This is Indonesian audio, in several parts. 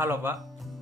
Halo Pak,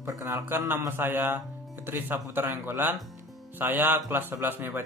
perkenalkan nama saya Fitri Saputra Enggolan. Saya kelas 11 MIPA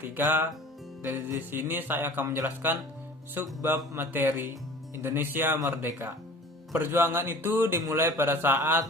3. Dari sini saya akan menjelaskan subbab materi Indonesia Merdeka. Perjuangan itu dimulai pada saat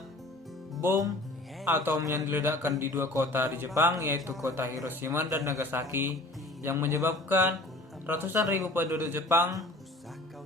bom atom yang diledakkan di dua kota di Jepang, yaitu kota Hiroshima dan Nagasaki, yang menyebabkan ratusan ribu penduduk Jepang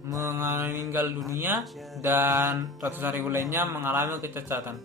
meninggal dunia dan ratusan ribu lainnya mengalami kecacatan,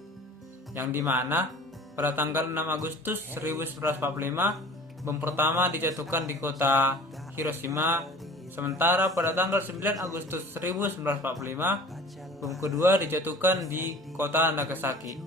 yang dimana pada tanggal 6 Agustus 1945 bom pertama dijatuhkan di kota Hiroshima, sementara pada tanggal 9 Agustus 1945 bom kedua dijatuhkan di kota Nagasaki.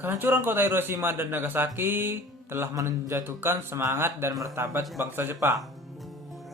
Kehancuran kota Hiroshima dan Nagasaki telah menjatuhkan semangat dan martabat bangsa Jepang.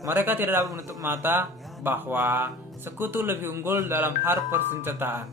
Mereka tidak dapat menutup mata bahwa sekutu lebih unggul dalam hal persenjataan.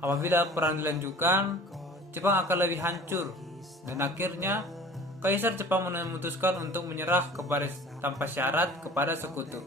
Apabila perang dilanjutkan, Jepang akan lebih hancur, dan akhirnya Kaisar Jepang memutuskan untuk menyerah tanpa syarat kepada sekutu,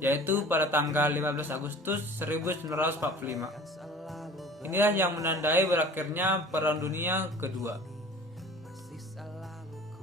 yaitu pada tanggal 15 Agustus 1945. Inilah yang menandai berakhirnya Perang Dunia Kedua.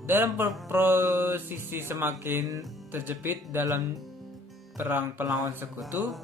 Dalam posisi semakin terjepit dalam perang melawan sekutu,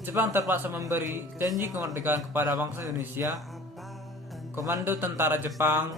Jepang terpaksa memberi janji kemerdekaan kepada bangsa Indonesia. Komando Tentara Jepang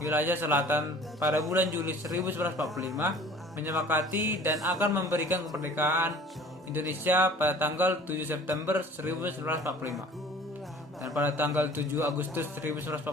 Wilayah Selatan pada bulan Juli 1945 menyepakati dan akan memberikan kemerdekaan Indonesia pada tanggal 7 September 1945. Dan pada tanggal 7 Agustus 1945,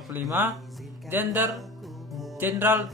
Jenderal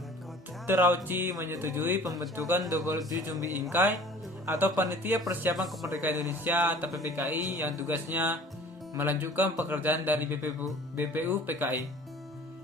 Terauchi menyetujui pembentukan Dogoretsu Jumbi Inkai atau Panitia Persiapan Kemerdekaan Indonesia atau PPKI, yang tugasnya melanjutkan pekerjaan dari BPU PKI,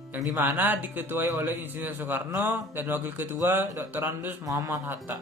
yang dimana diketuai oleh Insinyur Soekarno dan Wakil Ketua Dr. Andes Muhammad Hatta.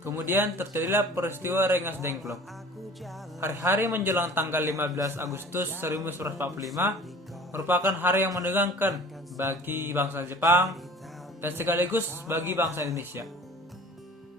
Kemudian terjadilah peristiwa Rengas Dengklok. Hari-hari menjelang tanggal 15 Agustus 1945 merupakan hari yang menegangkan bagi bangsa Jepang dan sekaligus bagi bangsa Indonesia.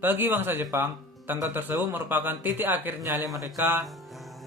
Bagi bangsa Jepang, tanggal tersebut merupakan titik akhir nyali mereka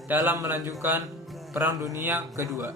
dalam melanjutkan Perang Dunia Kedua.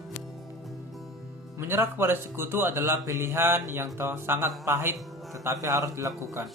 Menyerah kepada sekutu adalah pilihan yang sangat pahit, tetapi harus dilakukan.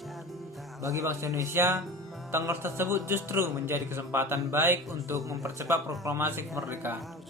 Bagi bangsa Indonesia, tanggal tersebut justru menjadi kesempatan baik untuk mempercepat proklamasi kemerdekaan.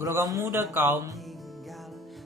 Golongan muda kaum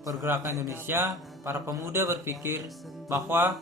pergerakan Indonesia, para pemuda berpikir bahwa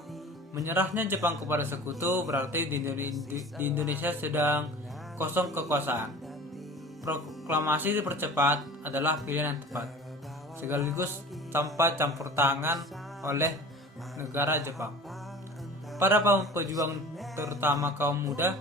menyerahnya Jepang kepada sekutu berarti di Indonesia sedang kosong kekuasaan. Proklamasi dipercepat adalah pilihan yang tepat, sekaligus tanpa campur tangan oleh negara Jepang. Para pejuang, terutama kaum muda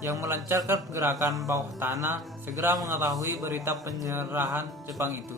yang melancarkan gerakan bawah tanah, segera mengetahui berita penyerahan Jepang itu.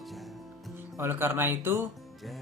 Oleh karena itu,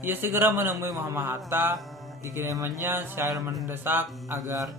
ia segera menemui Muhammad Hatta. Di kediamannya, syair mendesak agar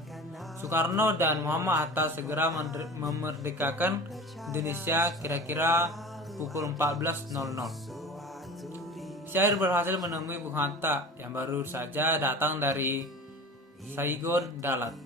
Soekarno dan Muhammad Hatta segera memerdekakan Indonesia kira-kira pukul 14.00. Syair berhasil menemui Bung Hatta yang baru saja datang dari Saigon Dalat.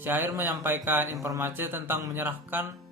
Syair menyampaikan informasi tentang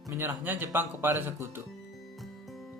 menyerahnya Jepang kepada sekutu.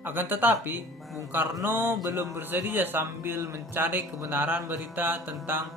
Akan tetapi, Bung Karno belum bersedia sambil mencari kebenaran berita tentang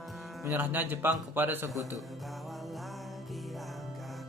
menyerahnya Jepang kepada sekutu.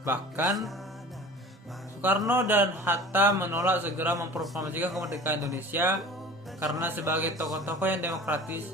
Bahkan, Soekarno dan Hatta menolak segera memproklamasikan kemerdekaan Indonesia karena sebagai tokoh-tokoh yang demokratis,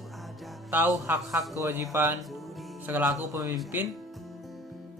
tahu hak-hak kewajiban selaku pemimpin,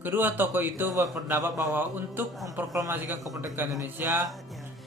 kedua tokoh itu berpendapat bahwa untuk memproklamasikan kemerdekaan Indonesia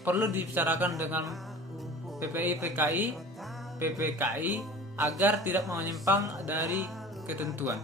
perlu dibicarakan dengan PPKI agar tidak menyimpang dari ketentuan.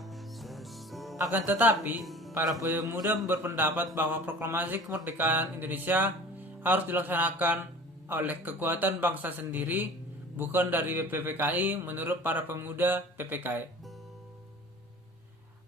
Akan tetapi, para pemuda berpendapat bahwa proklamasi kemerdekaan Indonesia harus dilaksanakan oleh kekuatan bangsa sendiri, bukan dari PPKI. Menurut para pemuda PPKI,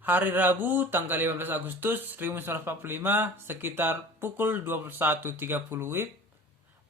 hari Rabu tanggal 15 Agustus 1945 sekitar pukul 21.30 WIB,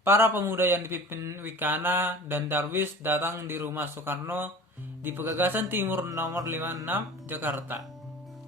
para pemuda yang dipimpin Wikana dan Darwis datang di rumah Soekarno di Pegagan Timur nomor 56 Jakarta.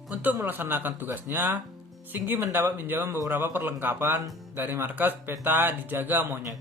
Untuk melaksanakan tugasnya, Singgi mendapat pinjaman beberapa perlengkapan dari markas peta dijaga monyet.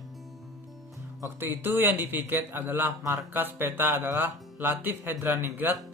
Waktu itu yang dipiket adalah markas peta adalah Latif Hedraningrat,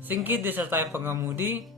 Singkit disertai pengemudi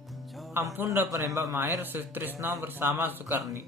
Ampun dan penembak mahir Sutrisno bersama Soekarni.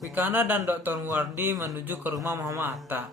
Wikana dan Dr. Muwardi menuju ke rumah Muhammad Hatta.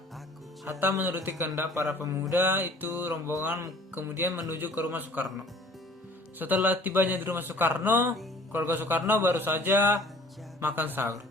Hatta menuruti kehendak para pemuda itu, rombongan kemudian menuju ke rumah Soekarno. Setelah tibanya di rumah Soekarno, keluarga Soekarno baru saja makan sahur.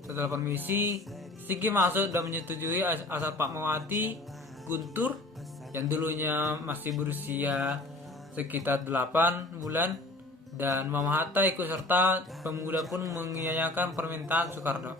Setelah permisi, Sigi masuk dan menyetujui asal Pak Mawati, Guntur yang dulunya masih berusia sekitar 8 bulan dan Mama Hatta ikut serta. Pemuda pun mengiyakan permintaan Soekarno.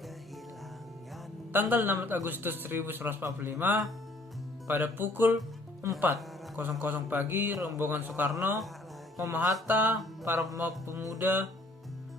Tanggal 6 Agustus 1945 pada pukul 4.00 pagi, rombongan Soekarno, Mama Hatta, para pemuda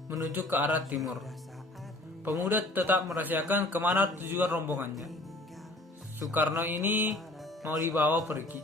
menuju ke arah timur. Pemuda tetap merahasiakan kemana tujuan rombongannya. Soekarno ini mau dibawa pergi.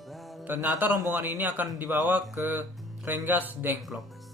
Ternyata rombongan ini akan dibawa ke Rengas Dengklok.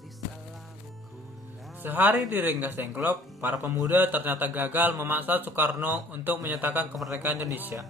Sehari di Rengas Dengklok, para pemuda ternyata gagal memaksa Soekarno untuk menyatakan kemerdekaan Indonesia.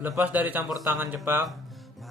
Lepas dari campur tangan Jepang,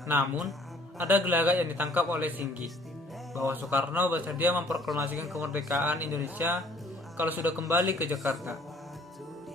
namun ada gelagat yang ditangkap oleh Singgi bahwa Soekarno bersedia memproklamasikan kemerdekaan Indonesia kalau sudah kembali ke Jakarta.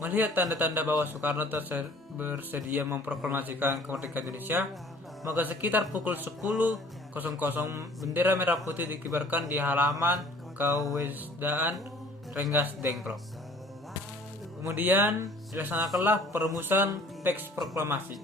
Melihat tanda-tanda bahwa Soekarno bersedia memproklamasikan kemerdekaan Indonesia, maka sekitar pukul 10.00 bendera merah putih dikibarkan di halaman Kewesdaan Rengas Dengklok. Kemudian dilaksanakanlah perumusan teks proklamasi.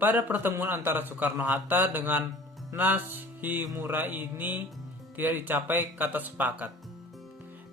Pada pertemuan antara Soekarno-Hatta dengan Nashimura ini tidak dicapai kata sepakat.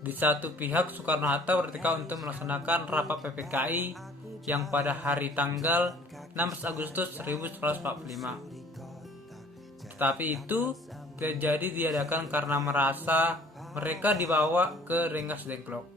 Di satu pihak, Soekarno-Hatta bertekad untuk melaksanakan rapat PPKI yang pada hari tanggal 16 Agustus 1945. Tetapi itu tidak jadi diadakan karena merasa mereka dibawa ke Rengas Dengklok.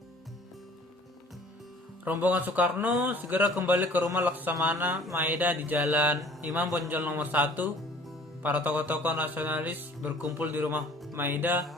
Rombongan Soekarno segera kembali ke rumah Laksamana Maeda di Jalan Imam Bonjol nomor 1. Para tokoh-tokoh nasionalis berkumpul di rumah Maeda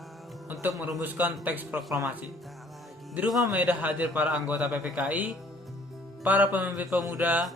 untuk merumuskan teks proklamasi. Di rumah Maeda hadir para anggota PPKI, para pemimpin pemuda,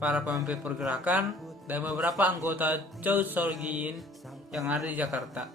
para pemimpin pergerakan, dan beberapa anggota Chow Solgiyin yang ada di Jakarta.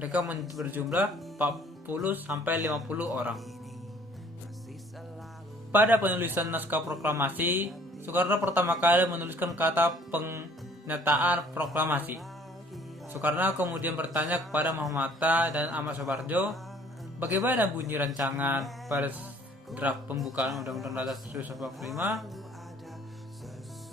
Mereka berjumlah 40-50 orang. Pada penulisan naskah proklamasi, Soekarno pertama kali menuliskan kata pernyataan proklamasi. Soekarno kemudian bertanya kepada Muhammad Hatta dan Ahmad Soebarjo, bagaimana bunyi rancangan pada draft pembukaan Undang-Undang Dasar 1945?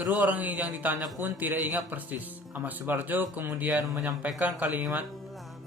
Kedua orang yang ditanya pun tidak ingat persis. Ahmad Soebarjo kemudian menyampaikan kalimat,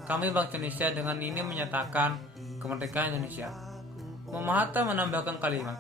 kami bangsa Indonesia dengan ini menyatakan kemerdekaan Indonesia. Muhammad Hatta menambahkan kalimat,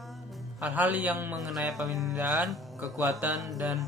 hal-hal yang mengenai pemindahan, kekuatan, dan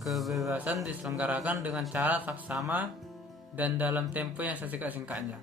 kebebasan diselenggarakan dengan cara saksama dan dalam tempo yang sesingkat-singkatnya.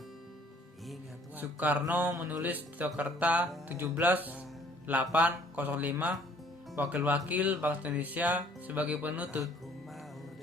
Soekarno menulis di Jakarta 17.8.05, wakil-wakil bangsa Indonesia sebagai penutup.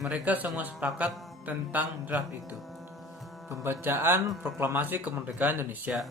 Mereka semua sepakat tentang draft itu. Pembacaan proklamasi kemerdekaan Indonesia.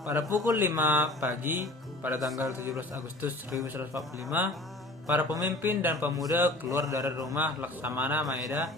Pada pukul 5 pagi pada tanggal 17 Agustus 1945, para pemimpin dan pemuda keluar dari rumah Laksamana Maeda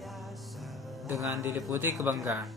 dengan diliputi kebanggaan.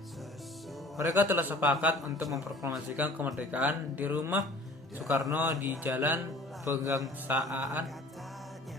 Mereka telah sepakat untuk memproklamasikan kemerdekaan di rumah Soekarno di Jalan Pegangsaan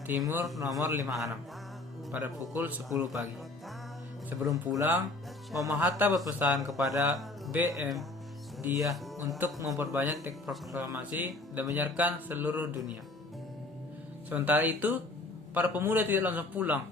Timur nomor 56 pada pukul 10 pagi. Sebelum pulang, Muhammad Hatta berpesan kepada BM dia untuk memperbanyak teks proklamasi dan menyiarkan seluruh dunia. Sementara itu, para pemuda tidak langsung pulang.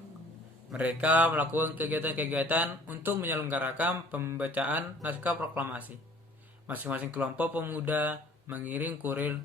Mereka melakukan kegiatan-kegiatan untuk menyelenggarakan pembacaan naskah proklamasi. Masing-masing kelompok pemuda mengirim kurir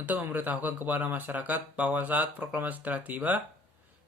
untuk memberitahukan kepada masyarakat bahwa saat proklamasi telah tiba,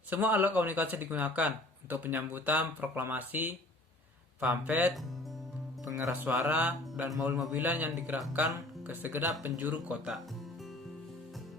semua alat komunikasi digunakan untuk penyambutan proklamasi, pamflet, pengeras suara, dan mobil-mobilan yang digerakkan ke segenap penjuru kota.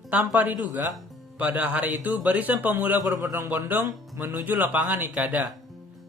Tanpa diduga, pada hari itu barisan pemuda berbondong-bondong menuju lapangan Ikada.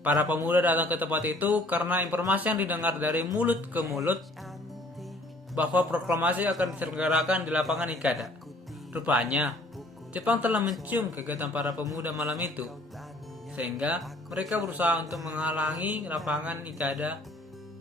Para pemuda datang ke tempat itu karena informasi yang didengar dari mulut ke mulut bahwa proklamasi akan diselenggarakan di lapangan Ikada. Rupanya, Jepang telah mencium kegiatan para pemuda malam itu, sehingga mereka berusaha untuk menghalangi lapangan Ikeda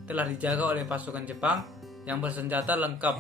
telah dijaga oleh pasukan Jepang yang bersenjata lengkap.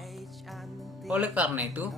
Oleh karena itu,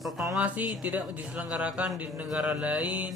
proklamasi tidak diselenggarakan di negara lain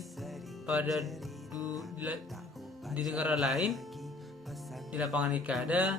di lapangan Ikeda,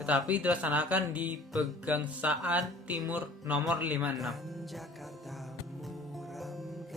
tetapi dilaksanakan di Pegangsaan Timur nomor 56.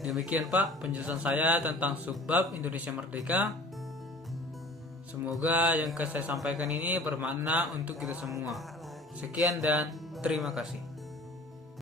Demikian Pak penjelasan saya tentang subbab Indonesia Merdeka. Semoga yang saya sampaikan ini bermakna untuk kita semua. Sekian dan terima kasih.